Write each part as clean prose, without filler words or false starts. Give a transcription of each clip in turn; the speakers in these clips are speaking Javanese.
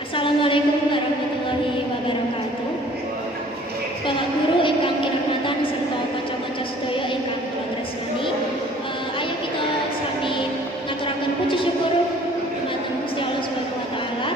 Assalamualaikum warahmatullahi wabarakatuh. Bapak Guru ingkang kinurmatan serta kanca-kanca sedaya ingkang kula tresnani, ayo kita sami ngaturaken puji syukur dumateng Gusti Allah Subhanahu wa taala.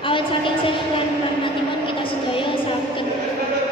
Awit saking sehat lan rahmatipun kita sedaya saged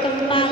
kempal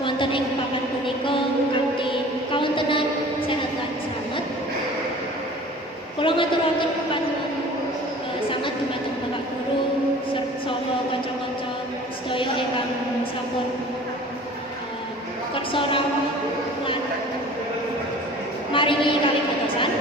wonten ing papan punika kanthi kawontenan sehat lan slamet. Kula ngaturaken kepaduan sangat dumateng Bapak Guru saha kanca-kanca sedaya ingkang sampun kersa rawuh lan maringi kawigatosaan.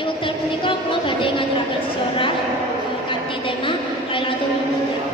Ing wekdal punika kula badhe ngaturaken sesorah kanthi tema Lailatul Qadar.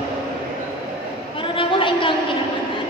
Para rawuh ingkang kinurmatan,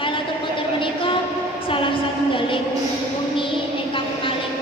Lailatul Qadar menika salah satunggaling wengi ingkang paling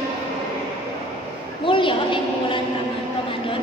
mulya ing wulan Ramadan.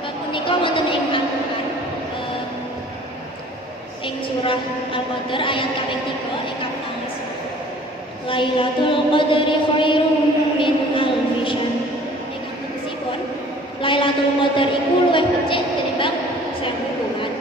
Bab punika wonten ing Al-Qur'an ing surah Al-Qadar ayat kaping 3 ingkang maos Lailatul Qadri khairum min alfi syahr. Ingkang tegesipun Lailatul Qadar iku luwih becik tinimbang 1000 bulan.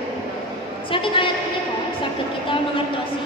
Saking ayat punika saged kita mangertosi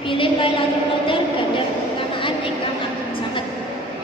bilih Lailatul Qadar gadhah keutamaan ingkang agung sanget.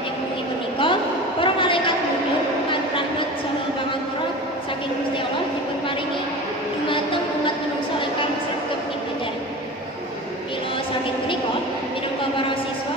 Ing wengi punika para malaikat nunduk rahmat saha pangapura saking Gusti Allah dipun paringi dumateng umat manungsa ingkang saged ibadah. Mila saking punika minangka para siswa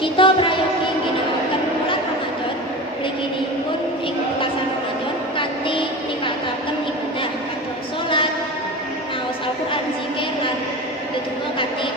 kita prayogi ginakaken bulan Ramadan mliginipun ing pungkasan Ramadan kanthi ningkataken ibadah kados salat, maos Al-Qur'an, zikir lan ndedonga kanthi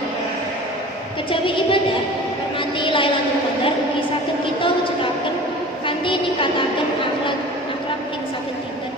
kejawi ibadah hormati Lailatul Qadar ugi saged kita wujudaken kanthi ningkataken akhlak ing saben dinten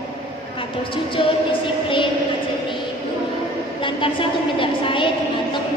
kados jujur, disiplin, ngajeni guru lan tansah tumindak sae dumateng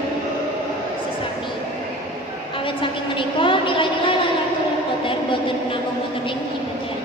sesami. Awit saking menika nilai-nilai Lailatul Qadar boten namung wonten ing ibadah,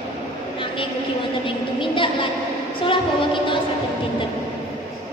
nanging ugi wonten ing tumindak lan salah bawa kita saben dinten.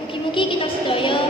Mugi-mugi kita sedaya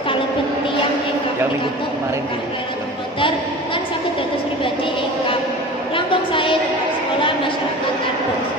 kalebet tiyang ingkang pikantuk Lailatul Qadar lan saged dados pribadi ingkang langkung sae tumrap sekolah masyarakat lan bangsa.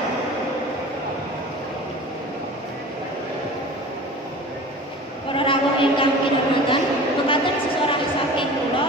Para rawuh ingkang kinurmatan, mekaten sesorah saking kula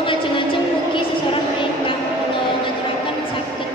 ngajeng-ajeng mugi sesorah ingkang kula ngaturaken saged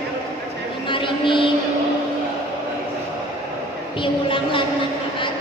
maringi piwulang lan manfaat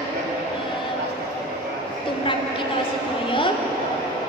tumrap kita sedaya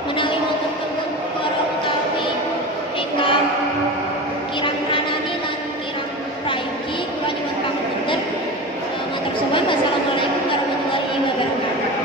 menawi wonten